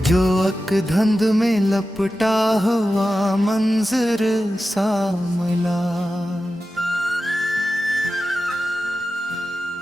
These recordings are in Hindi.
जो अकधंध में लपटा हुआ मंजर सा मिला,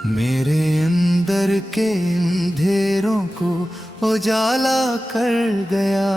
मेरे अंदर के अंधेरों को उजाला कर गया।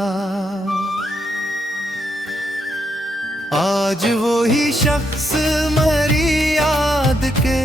आज वो ही शख्स मरी याद के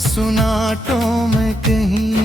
सुनाटों में कहीं,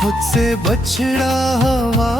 खुद से बछड़ा हुआ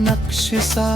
नक्श सा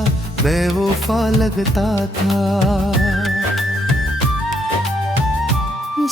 बेवफा लगता था।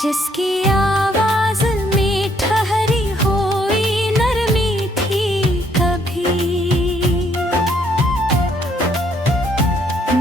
जिसकी आवाज में ठहरी हुई नरमी थी कभी,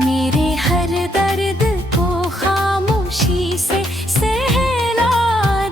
मेरे हर दर्द को खामोशी से सहला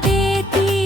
देती।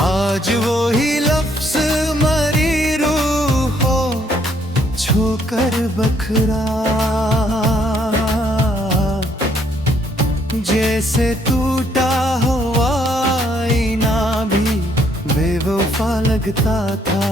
आज वो ही लफ्ज़ मरी रूह हो छूकर बखरा, जैसे टूटा हुआ आईना भी बेवफा लगता था।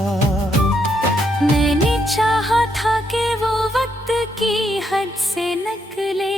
मैंने चाहा था कि वो वक्त की हद से निकले,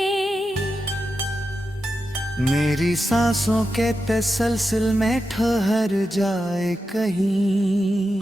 मेरी सांसों के तसलसल में ठहर जाए कहीं।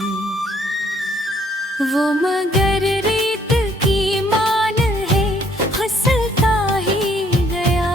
वो मगर रेत की मान है फिसलता ही गया,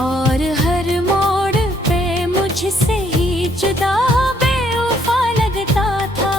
और हर मोड़ पे मुझसे ही जुदा बेवफा लगता था।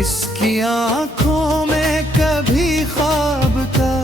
इसकी आँखों में कभी ख्वाब का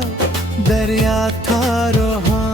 दरिया था रोहां,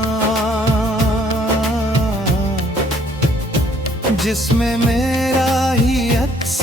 जिसमें मेरा ही अक्स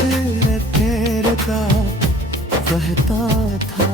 तैरता बहता था।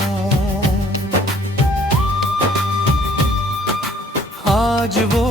आज वो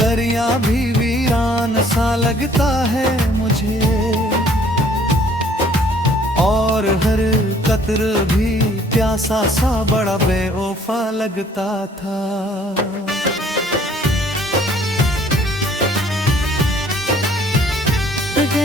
दरिया भी वीरान सा लगता है मुझे, और हर कतर भी प्यासा सा बड़ा बेवफा लगता था।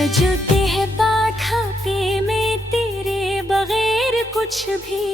जो तेहबा खाते में तेरे बगैर कुछ भी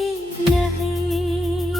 नहीं,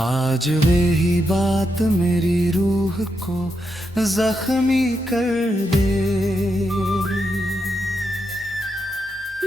आज वही बात मेरी रूह को जख्मी कर दे।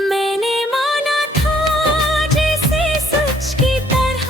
मैंने माना था जैसे सच की तरह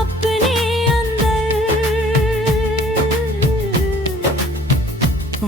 अपने अंदर,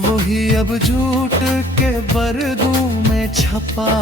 वही अब झूठ के बरदों में छपा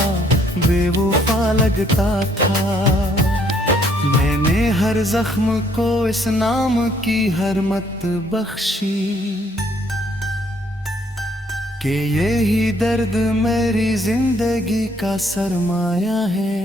बेवफा लगता था। मैंने हर जख्म को इस नाम की हरमत बख्शी कि यही दर्द मेरी जिंदगी का सरमाया है।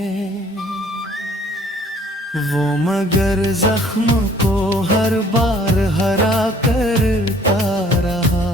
वो मगर जख्म को हर बार हरा करता रहा,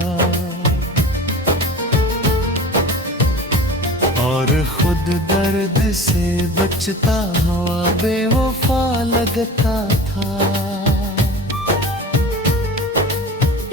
और खुद दर्द से बचता हुआ बेवफा लगता था।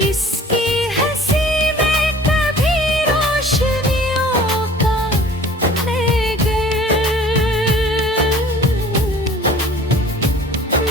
इसकी हंसी में कभी रोशनियों का नगर,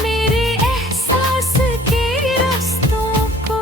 मेरे एहसास के रास्तों को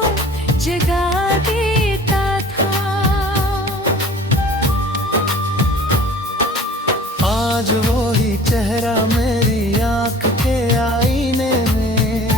जगा देता था। आज वो ही चेहरा मेरी आँख के आईने में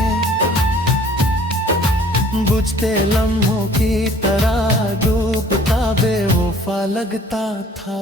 बुझते लम्हों की तरह डूबता बेवफा लगता था।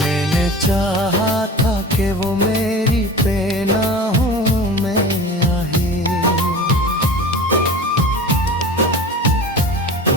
मैंने चाहा था कि वो मेरी पनाहों में आहे,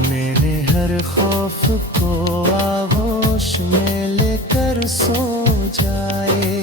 मेरे हर खौफ को आगोश में लेकर सो जाए।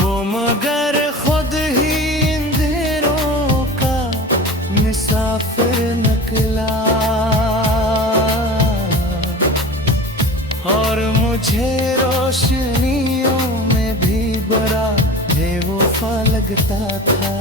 वो मगर खुद ही अंधेरों का मुसाफिर निकला, मुझे रोशनियों में भी बड़ा बेवफा लगता था।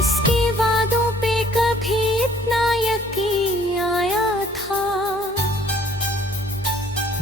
इसके वादों पे कभी इतना यकीन आया था।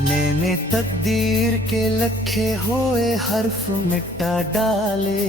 मैंने तकदीर के लिखे हुए हर्फ मिटा डाले।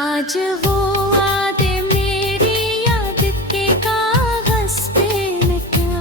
आज वो वादे मेरी याद के कागज पे निकला।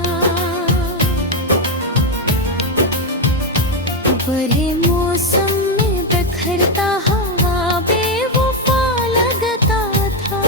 बड़े मौसम में बिखरता हवा बेवफा लगता था।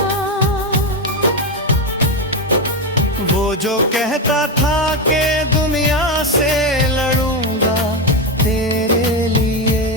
वो जो कहता था कि दुनिया से लड़ूंगा तेरे लिए,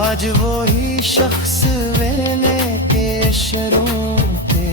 आज वो ही शख्स वेले के शरों पे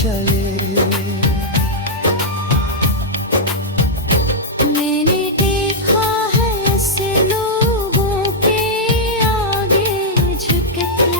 चले। मैंने देखा है ऐसे लोगों के आगे झुकते,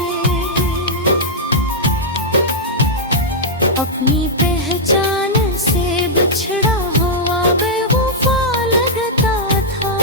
अपनी पहचान से बिछड़ा हुआ बेवफा लगता था।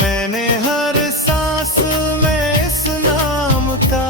मैंने हर सांस में इस नाम का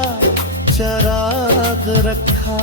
चराग रखा,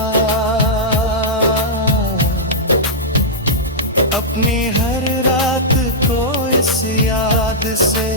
अपनी हर रात को इस याद से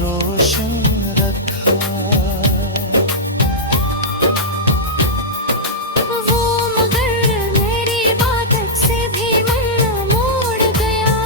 रोशन रखा। वो मगर मेरी बात से भी मन मोड़ गया,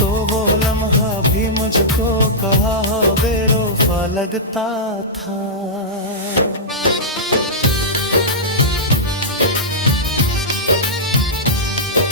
तो वो लम्हा भी मुझको कहा हो बेवफा लगता था।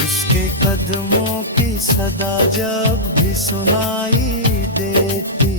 इसके कदमों की सदा जब भी सुनाई देती,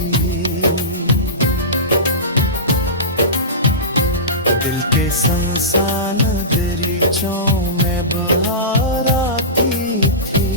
दिल के संसान दरीचों में बहार आती थी।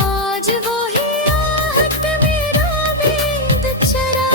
आज वो ही आहट मेरा भेद चरा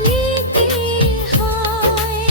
लेती हाय,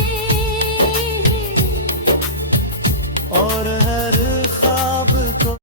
और हर ख्वाब को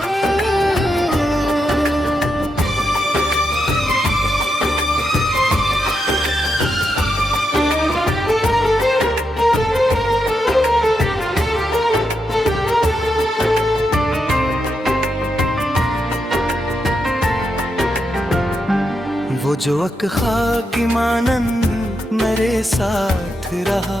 वो जो अकखा की मानंद मेरे साथ रहा,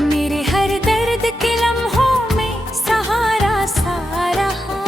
मेरे हर दर्द के लम्हों में सहारा सा रहा।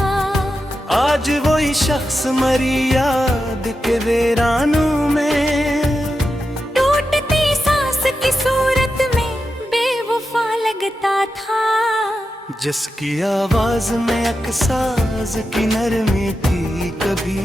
आज वही शख्स मरी याद के वीरानों में, टूटती सांस की सूरत में बेवफा लगता था। जिसकी आवाज में अकसाज की नरमी थी कभी,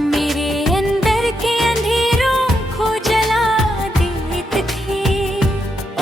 मेरे अंदर के अंधेरों को जला देती थी।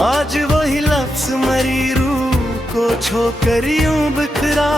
आज वही लफ्ज मरी रूह को छोकर यूं बिखरा,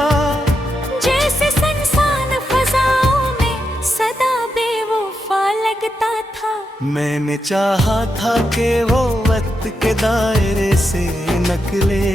जैसे सनसान फजाओं में सदा बेवफा लगता था। मैंने चाहा था कि वो वक्त के दायरे से निकले,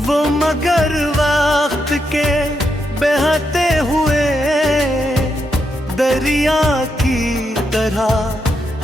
वो मगर वक्त के बहते हुए दरिया की तरह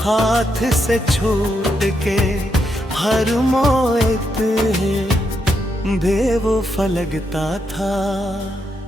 हाथ से छूट के हर मोत है बेवफा लगता था।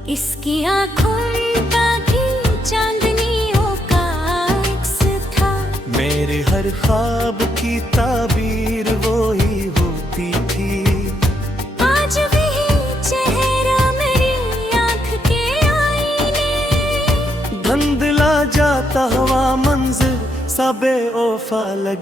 इसकी आँखों का भी चांदनियों का अक्स था। मेरे हर ख्वाब की ताबीर वो ही होती थी। आज भी चेहरा मेरी आँख के आईने,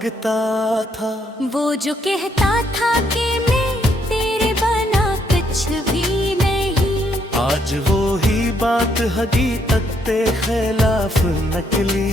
लगता था। वो जो कहता था कि मैं तेरे बना कुछ भी नहीं, आज वो ही बात हकीकत के खिलाफ निकली।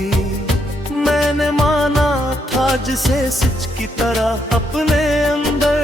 मैंने माना था जिसे सच की तरह अपने अंदर,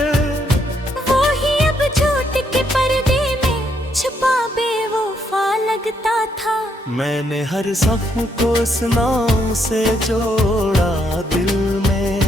वो ही अब झूठ के पर्दे में छुपा बेवफा लगता था। मैंने हर सफ़ को इस नाम से जोड़ा दिल में,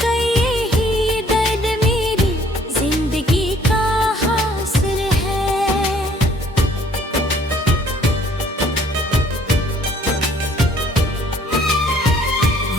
कई ही दर्द मेरी जिंदगी का हासिल है।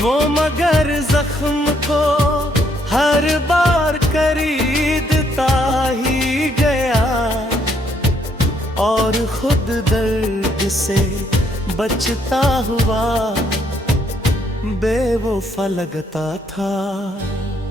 वो मगर जख्म को हर बार खरीदता ही गया, और खुद दर्द से बचता हुआ बेवफा लगता था।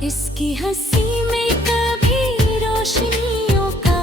इसकी हंसी में कभी रोशनियों का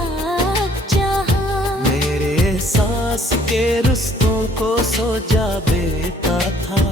जहां, मेरे एहसास के रुस्तों को सोजा देता था।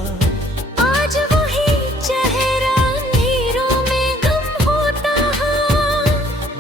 आज वही चेहरा अंधेरों में गम होता है,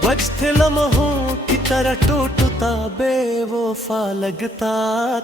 बजते लम्हों की तरह टूटता बेवफा लगता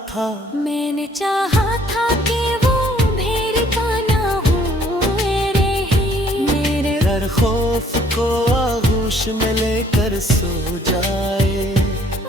था। मैंने चाहा था कि वो भेड़ का ना हो मेरे ही, मेरे हर खौफ को आगोश में लेकर सो जाए।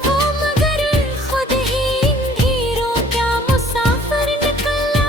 वो मगर खुद ही अंधेरों क्या मुसाफिर निकला,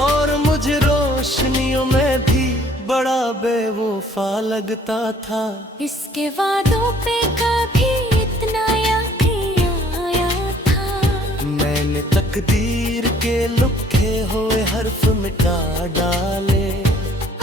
और मुझे रोशनियों में भी बड़ा बेवफा लगता था। इसके वादों पे कभी इतना यकीन आया था। मैंने तकदीर के लिखे हुए हर्फ मिटा डाले।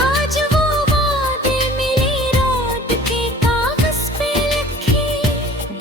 आज वो वादे मिली रात के कागज पे लिखे,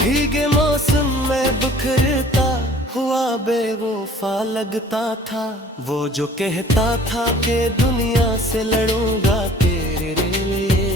भीगे मौसम में बिखरता हुआ बेवफा लगता था। वो जो कहता था कि दुनिया से लड़ूंगा तेरे लिए,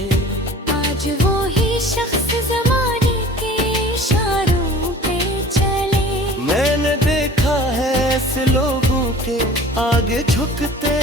आज वो ही शख्स ज़माने के इशारों पे चले। मैंने देखा है ऐसे लोगों के आगे झुकते,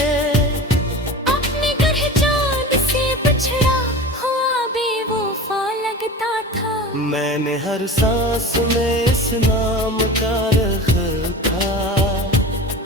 अपने ग्रह चांद से बिछड़ा हुआ बेवफा लगता था। मैंने हर सांस में इस नाम का रखा,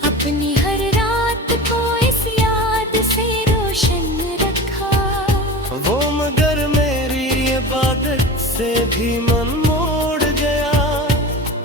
अपनी हर रात को इस याद से रोशन रखा। वो मगर मेरी इबादत से भी मन मोड़ गया।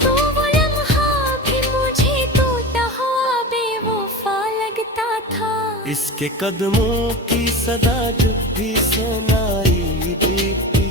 तो वो लम्हा भी मुझे टूटा हुआ बेवफा लगता था। इसके कदमों की सदा जब भी सुनाई देती,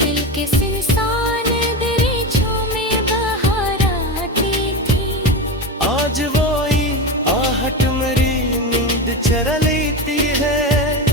दिल के सुनसान दरीचों में बहार आती थी। आज वो ही आहट मेरी नींद चरा लेती है,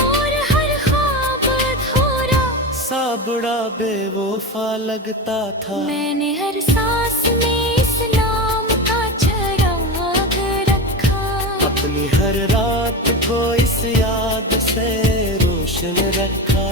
और हर ख्वाब अधूरा सा बड़ा बेवफा लगता था। मैंने हर सांस में इस नाम का चिराग रखा। अपनी हर रात को इस याद से रोशन रखा।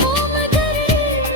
वो मगर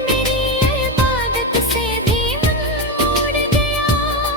मेरी इबादत से भी मन मोड़ गया।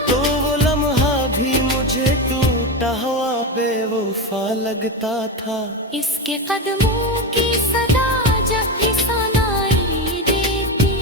तो वो लम्हा भी मुझे टूटा हुआ बेवफा लगता था। इसके कदमों की सदा जब भी सुनाई देती,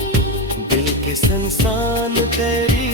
दिल के संसान तेरी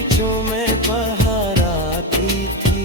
में बहार आती थी।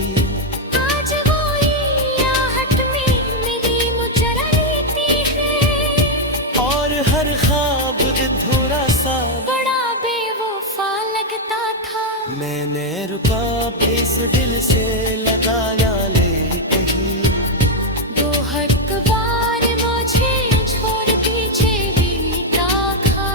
आज वो ही आहट में मेरी मुचरा लेती है, और हर ख्वाब अधूरा सा बड़ा बेवफा लगता था। मैंने रुका भी इस दिल से लगाया ले कहीं, दो हक बार मुझे छोड़ पीछे बीता था।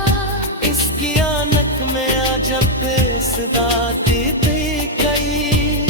इसकी आनक में आ जब सदा देती गई,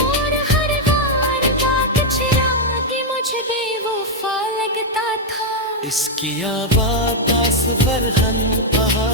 और हर बार बात चिराग मुझे बेवफा लगता था। इसकी आवाज़ आसवर हन कहा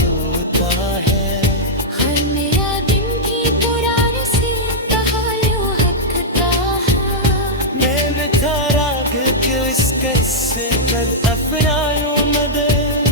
होता है। हर मेरा दिन भी पुराने से कहानियों हकता है। मैंने था राग क्यों इस कैसे कर अपनायों मदद,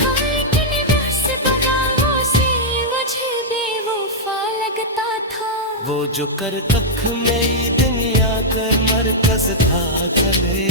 हाय किन बहस बनाओ से मुझे बेवफा लगता था। वो जो कर कख में दुनिया कर मरकज था चले।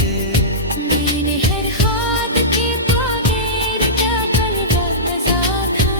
हर खाद के बगैर क्या कलवा नजा था।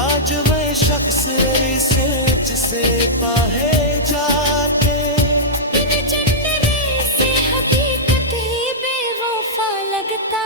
आज मैं शख्स रिसर्च से पाहे जाते, बिन चंदने से हकीकत ही बेवफा लगता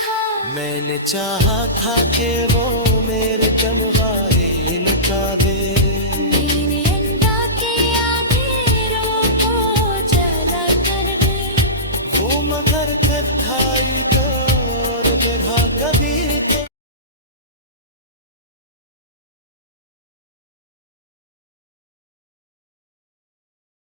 था। मैंने चाहा था कि वो मेरे तन्हाई लुटा दे,